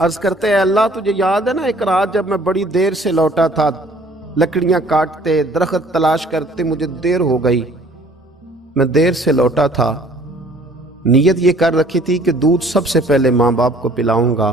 عرض کرتے ہیں اللہ تجھے یاد ہے نا ایک رات جب میں بڑی دیر سے لوٹا تھا، لکڑیاں کاٹتے، درخت تلاش کرتے، مجھے دیر ہو گئی، میں دیر سے لوٹا تھا، نیت یہ کر رکھی تھی کہ دودھ سب سے پہلے ماں باپ کو پلاؤں گا۔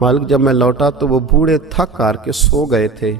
مالک جب میں لوٹا تو وہ بوڑھے تھک ہار کے سو گئے تھے۔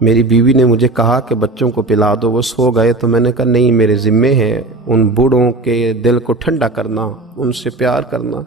میری بیوی نے مجھے کہا کہ بچوں کو پلا دو، وہ سو گئے، تو میں نے کہا نہیں، میرے ذمے ہے ان بوڑھوں کے دل کو ٹھنڈا کرنا، ان سے پیار کرنا۔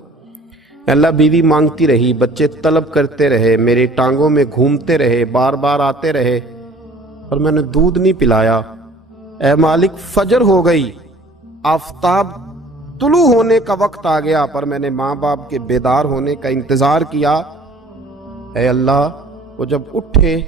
اللہ بیوی مانگتی رہی، بچے طلب کرتے رہے، میری ٹانگوں میں گھومتے رہے، بار بار آتے رہے، اور میں نے دودھ نہیں پلایا۔ اے مالک فجر ہو گئی، آفتاب طلوع ہونے کا وقت آ گیا، پر میں نے ماں باپ کے بیدار ہونے کا انتظار کیا۔ اے اللہ وہ جب اٹھے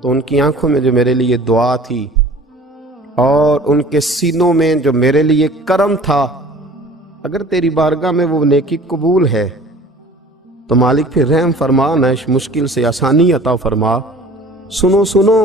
تو ان کی آنکھوں میں جو میرے لیے دعا تھی اور ان کے سینوں میں جو میرے لیے کرم تھا، اگر تیری بارگاہ میں وہ نیکی قبول ہے تو مالک پھر رحم فرما، نہ اس مشکل سے آسانی عطا فرما۔ سنو سنو،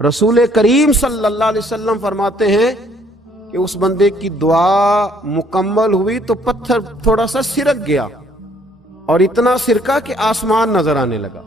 رسول کریم صلی اللہ علیہ وسلم فرماتے ہیں کہ اس بندے کی دعا مکمل ہوئی تو پتھر تھوڑا سا سرک گیا، اور اتنا سرکا کہ آسمان نظر آنے لگا۔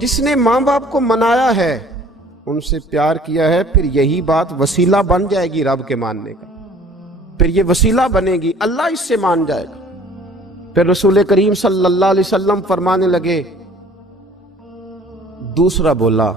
جس نے ماں باپ کو منایا ہے، ان سے پیار کیا ہے، پھر یہی بات وسیلہ بن جائے گی رب کے ماننے کا، پھر یہ وسیلہ بنے گی، اللہ اس سے مان جائے گا۔ پھر رسول کریم صلی اللہ علیہ وسلم فرمانے لگے، دوسرا بولا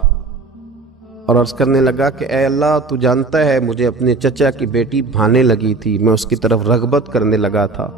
اور عرض کرنے لگا کہ اے اللہ تو جانتا ہے مجھے اپنے چچا کی بیٹی بھانے لگی تھی، میں اس کی طرف رغبت کرنے لگا تھا،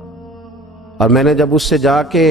اور میں نے جب اس سے جا کے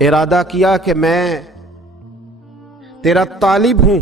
ارادہ کیا کہ میں تیرا طالب ہوں،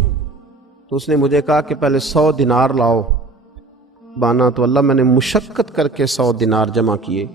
تو اس نے مجھے کہا کہ پہلے 100 دینار لاؤ۔ بانا تو اللہ میں نے مشقت کر کے 100 دینار جمع کیے،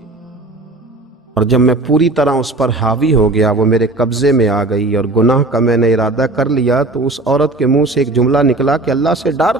اور جب میں پوری طرح اس پر حاوی ہو گیا، وہ میرے قبضے میں آ گئی اور گناہ کا میں نے ارادہ کر لیا، تو اس عورت کے منہ سے ایک جملہ نکلا کہ اللہ سے ڈر۔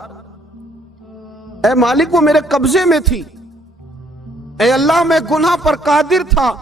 اے مالک وہ میرے قبضے میں تھی، اے اللہ میں گناہ پر قادر تھا،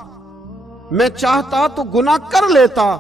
میں چاہتا تو گناہ کر لیتا،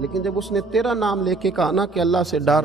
لیکن جب اس نے تیرا نام لے کے کہا نا کہ اللہ سے ڈر،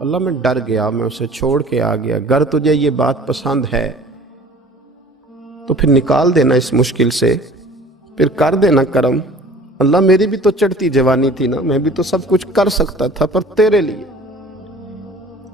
اللہ میں ڈر گیا، میں اسے چھوڑ کے آ گیا۔ اگر تجھے یہ بات پسند ہے تو پھر نکال دینا اس مشکل سے، پھر کر دینا کرم۔ اللہ میری بھی تو چڑھتی جوانی تھی نا، میں بھی تو سب کچھ کر سکتا تھا، پر تیرے لیے،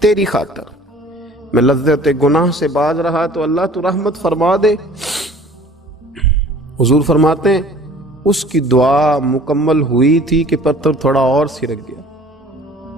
تیری خاطر میں لذت گناہ سے باز رہا، تو اللہ تو رحمت فرما دے۔ حضور فرماتے ہیں اس کی دعا مکمل ہوئی تھی کہ پتھر تھوڑا اور سرک گیا۔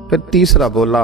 پھر تیسرا بولا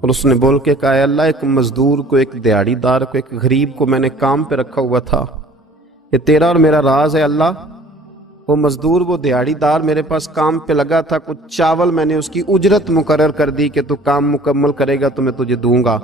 اور اس نے بول کے کہا، اے اللہ ایک مزدور کو، ایک دیہڑی دار کو، ایک غریب کو میں نے کام پہ رکھا ہوا تھا، یہ تیرا اور میرا راز ہے اللہ۔ وہ مزدور، وہ دیہڑی دار میرے پاس کام پہ لگا تھا، کچھ چاول میں نے اس کی اجرت مقرر کر دی کہ تو کام مکمل کرے گا تو میں تجھے دوں گا،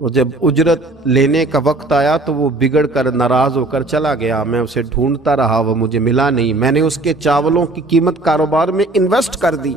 اور جب اجرت لینے کا وقت آیا تو وہ بگڑ کر ناراض ہو کر چلا گیا، میں اسے ڈھونڈتا رہا، وہ مجھے ملا نہیں، میں نے اس کے چاولوں کی قیمت کاروبار میں انویسٹ کر دی،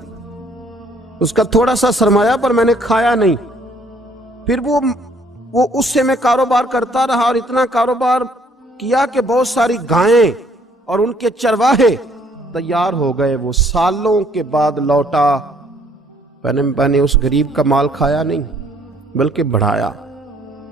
اس کا تھوڑا سا سرمایہ پر میں نے کھایا نہیں، پھر وہ اس سے میں کاروبار کرتا رہا، اور اتنا کاروبار کیا کہ بہت ساری گائیں اور ان کے چرواہے تیار ہو گئے، وہ سالوں کے بعد لوٹا، میں نے اس غریب کا مال کھایا نہیں بلکہ بڑھایا،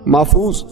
محفوظ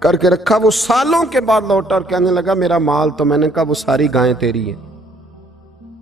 کر کے رکھا، وہ سالوں کے بعد لوٹا اور کہنے لگا میرا مال، تو میں نے کہا وہ ساری گائیں تیری ہیں،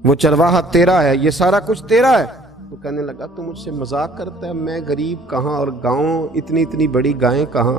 وہ چرواہا تیرا ہے، یہ سارا کچھ تیرا ہے۔ تو کہنے لگا تو مجھ سے مذاق کرتا ہے، میں غریب کہاں اور گاؤں اتنی بڑی گائیں کہاں،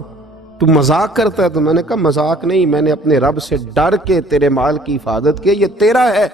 تو مذاق کرتا ہے؟ تو میں نے کہا مذاق نہیں، میں نے اپنے رب سے ڈر کے تیرے مال کی حفاظت کی، یہ تیرا ہے۔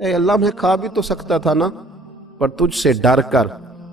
اے اللہ میں کھا بھی تو سکتا تھا نا، پر تجھ سے ڈر کر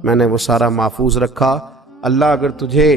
میں نے وہ سارا محفوظ رکھا۔ اللہ اگر تجھے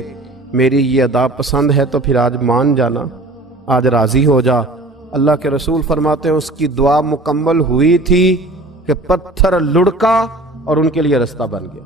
میری یہ ادا پسند ہے تو پھر آج مان جانا، آج راضی ہو جا۔ اللہ کے رسول فرماتے ہیں اس کی دعا مکمل ہوئی تھی کہ پتھر لڑکا اور ان کے لیے رستہ بن گیا،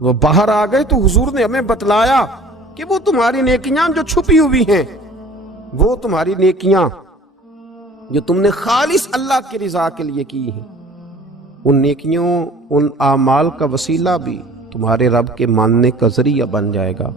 وہ باہر آ گئے۔ تو حضور نے ہمیں بتلایا کہ وہ تمہاری نیکیاں جو چھپی ہوئی ہیں، وہ تمہاری نیکیاں جو تم نے خالص اللہ کی رضا کے لیے کی ہیں، ان نیکیوں، ان اعمال کا وسیلہ بھی تمہارے رب کے ماننے کا ذریعہ بن جائے گا۔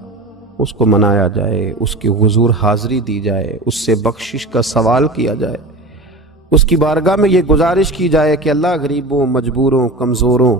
اس کو منایا جائے، اس کی حضور حاضری دی جائے، اس سے بخشش کا سوال کیا جائے، اس کی بارگاہ میں یہ گزارش کی جائے کہ اللہ غریبوں، مجبوروں، کمزوروں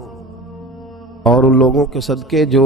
اور ان لوگوں کے صدقے جو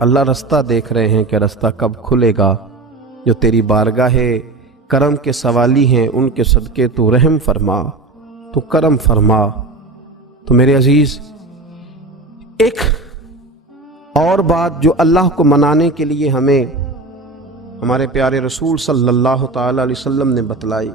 اللہ رستہ دیکھ رہے ہیں کہ رستہ کب کھلے گا، جو تیری بارگاہ کرم کے سوالی ہیں، ان کے صدقے تو رحم فرما، تو کرم فرما۔ تو میرے عزیز، ایک اور بات جو اللہ کو منانے کے لیے ہمیں ہمارے پیارے رسول صلی اللہ تعالی علیہ وسلم نے بتلائی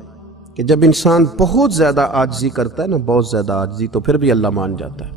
کہ جب انسان بہت زیادہ عاجزی کرتا ہے نا، بہت زیادہ عاجزی، تو پھر بھی اللہ مان جاتا ہے۔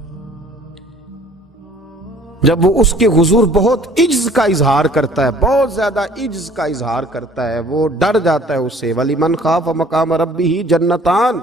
جب وہ اس کے حضور بہت عجز کا اظہار کرتا ہے، بہت زیادہ عجز کا اظہار کرتا ہے، وہ ڈر جاتا ہے اس سے۔ وَلِمَنْ خَافَ مَقَامَ رَبِّهِ جَنَّتَانِ،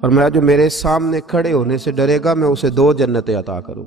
فرمایا جو میرے سامنے کھڑے ہونے سے ڈرے گا میں اسے 2 جنتیں عطا کروں۔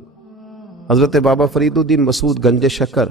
حضرت بابا فرید الدین مسعود گنج شکر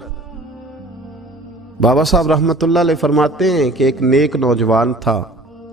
بابا صاحب رحمۃ اللہ علیہ فرماتے ہیں کہ ایک نیک نوجوان تھا،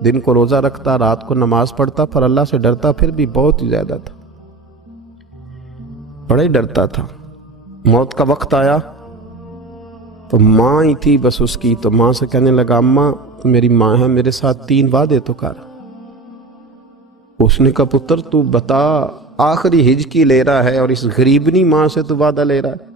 دن کو روزہ رکھتا، رات کو نماز پڑھتا، پر اللہ سے ڈرتا پھر بھی بہت ہی زیادہ تھا، بڑا ہی ڈرتا تھا۔ موت کا وقت آیا تو ماں ہی تھی بس اس کی، تو ماں سے کہنے لگا اماں تو میری ماں ہے، میرے ساتھ 3 وعدے تو کر۔ اس نے کہا پتر تو بتا، آخری ہج کی لے رہا ہے اور اس غریبنی ماں سے تو وعدہ لے رہا ہے،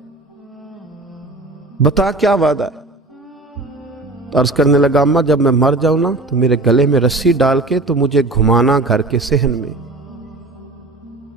بتا کیا وعدہ ہے؟ تو عرض کرنے لگا اماں جب میں مر جاؤں نا تو میرے گلے میں رسی ڈال کے تو مجھے گھمانا گھر کے صحن میں،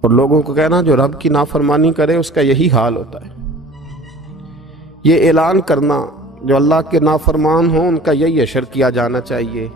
اور لوگوں کو کہنا جو رب کی نافرمانی کرے اس کا یہی حال ہوتا ہے۔ یہ اعلان کرنا جو اللہ کے نافرمان ہوں ان کا یہی اشر کیا جانا چاہیے۔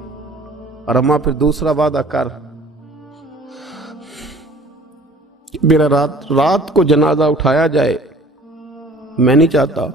اور اماں پھر دوسرا وعدہ کر، میرا رات کو جنازہ اٹھایا جائے، میں نہیں چاہتا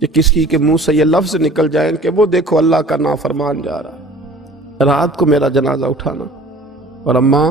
کہ کسی کے منہ سے یہ لفظ نکل جائیں کہ وہ دیکھو اللہ کا نافرمان جا رہا ہے، رات کو میرا جنازہ اٹھانا۔ اور اماں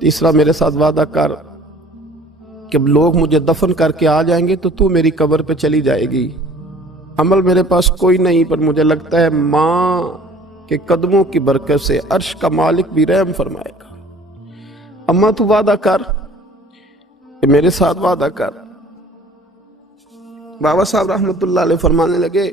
تیسرا میرے ساتھ وعدہ کر کہ لوگ مجھے دفن کر کے آ جائیں گے تو میری قبر پہ چلی جائے گی، عمل میرے پاس کوئی نہیں، پر مجھے لگتا ہے ماں کے قدموں کی برکت سے عرش کا مالک بھی رحم فرمائے گا۔ اماں تو وعدہ کر کہ میرے ساتھ وعدہ کر۔ بابا صاحب رحمۃ اللہ علیہ فرمانے لگے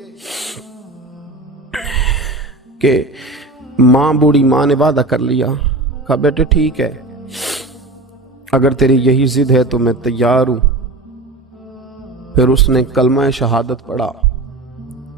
کہ ماں، بوڑھی ماں نے وعدہ کر لیا، کہا بیٹے ٹھیک ہے، اگر تیری یہی ضد ہے تو میں تیار ہوں۔ پھر اس نے کلمہ شہادت پڑھا،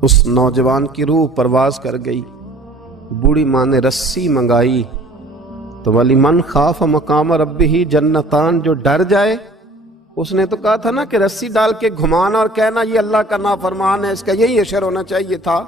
اس نوجوان کی روح پرواز کر گئی، بوڑھی ماں نے رسی منگائی تو وَلِمَنْ خَافَ مَقَامَ رَبِّهِ جَنَّتَانِ، جو ڈر جائے، اس نے تو کہا تھا نا کہ رسی ڈال کے گھمانا اور کہنا یہ اللہ کا نافرمان ہے، اس کا یہی اشر ہونا چاہیے تھا۔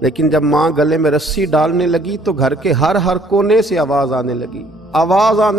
لیکن جب ماں گلے میں رسی ڈالنے لگی تو گھر کے ہر کونے سے آواز آنے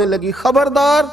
لگی، خبردار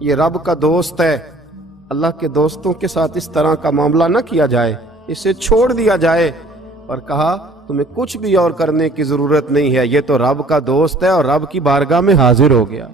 یہ رب کا دوست ہے، اللہ کے دوستوں کے ساتھ اس طرح کا معاملہ نہ کیا جائے، اسے چھوڑ دیا جائے۔ اور کہا تمہیں کچھ بھی اور کرنے کی ضرورت نہیں ہے، یہ تو رب کا دوست ہے اور رب کی بارگاہ میں حاضر ہو گیا۔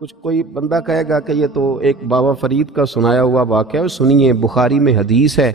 کچھ کوئی بندہ کہے گا کہ یہ تو ایک بابا فرید کا سنایا ہوا واقعہ ہے، سنیے، بخاری میں حدیث ہے،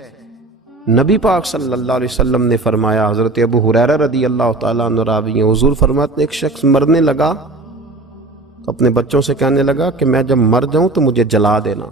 نبی پاک صلی اللہ علیہ وسلم نے فرمایا، حضرت ابو ہریرہ رضی اللہ تعالیٰ عنہ راوی ہیں، حضور فرماتے ہیں ایک شخص مرنے لگا تو اپنے بچوں سے کہنے لگا کہ میں جب مر جاؤں تو مجھے جلا دینا،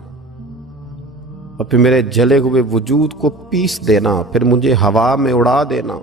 اور پھر میرے جلے ہوئے وجود کو پیس دینا، پھر مجھے ہوا میں اڑا دینا۔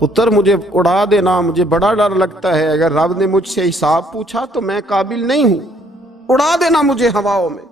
پتر مجھے اڑا دینا، مجھے بڑا ڈر لگتا ہے، اگر رب نے مجھ سے حساب پوچھا تو میں قابل نہیں ہوں، اڑا دینا مجھے ہواؤں میں۔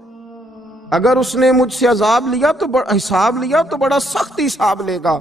اگر اس نے مجھ سے عذاب لیا تو حساب لیا تو بڑا سخت حساب لے گا۔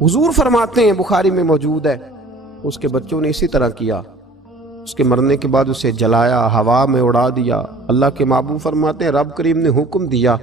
حضور فرماتے ہیں، بخاری میں موجود ہے، اس کے بچوں نے اسی طرح کیا، اس کے مرنے کے بعد اسے جلایا، ہوا میں اڑا دیا۔ اللہ کے محبوب فرماتے ہیں رب کریم نے حکم دیا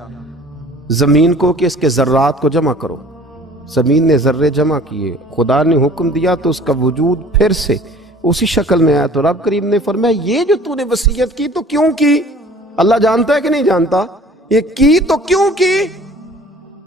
زمین کو کہ اس کے ذرات کو جمع کرو، زمین نے ذرے جمع کیے، خدا نے حکم دیا تو اس کا وجود پھر سے اسی شکل میں آیا۔ تو رب کریم نے فرمایا یہ جو تو نے وصیت کی تو کیوں کی؟ اللہ جانتا ہے کہ نہیں جانتا؟ یہ کی تو کیوں کی؟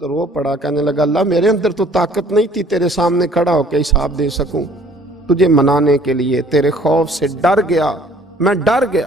تو رو پڑا، کہنے لگا اللہ میرے اندر تو طاقت نہیں تھی تیرے سامنے کھڑا ہو کے حساب دے سکوں، تجھے منانے کے لیے تیرے خوف سے ڈر گیا، میں ڈر گیا۔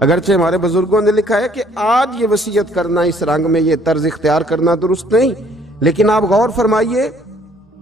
اگرچہ ہمارے بزرگوں نے لکھا ہے کہ آج یہ وصیت کرنا، اس رنگ میں یہ طرز اختیار کرنا درست نہیں، لیکن آپ غور فرمائیے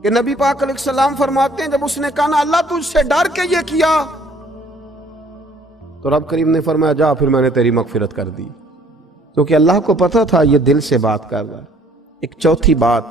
کہ نبی پاک علیہ السلام فرماتے ہیں جب اس نے کہا نا اللہ تجھ سے ڈر کے یہ کیا، تو رب کریم نے فرمایا جا پھر میں نے تیری مغفرت کر دی، کیونکہ اللہ کو پتا تھا یہ دل سے بات کر رہا ہے۔ ایک چوتھی بات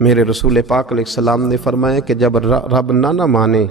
میرے رسول پاک علیہ السلام نے فرمایا کہ جب رب نہ مانے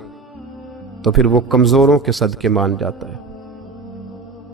تو پھر وہ کمزوروں کے صدقے مان جاتا ہے۔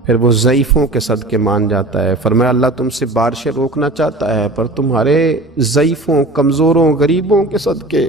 پھر وہ ضعیفوں کے صدقے مان جاتا ہے۔ فرمایا اللہ تم سے بارشیں روکنا چاہتا ہے، پر تمہارے ضعیفوں، کمزوروں، غریبوں کے صدقے،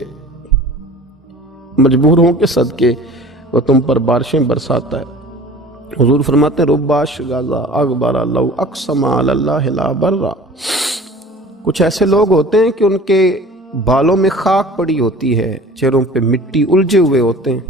مجبوروں کے صدقے وہ تم پر بارشیں برساتا ہے۔ حضور فرماتے ہیں رب اشغاذا اغبر لو اقسم علی اللہ لا برا۔ کچھ ایسے لوگ ہوتے ہیں کہ ان کے بالوں میں خاک پڑی ہوتی ہے، چہروں پہ مٹی الجھے ہوئے ہوتے ہیں،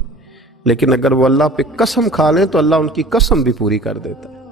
لیکن اگر وہ اللہ پہ قسم کھا لیں تو اللہ ان کی قسم بھی پوری کر دیتا ہے۔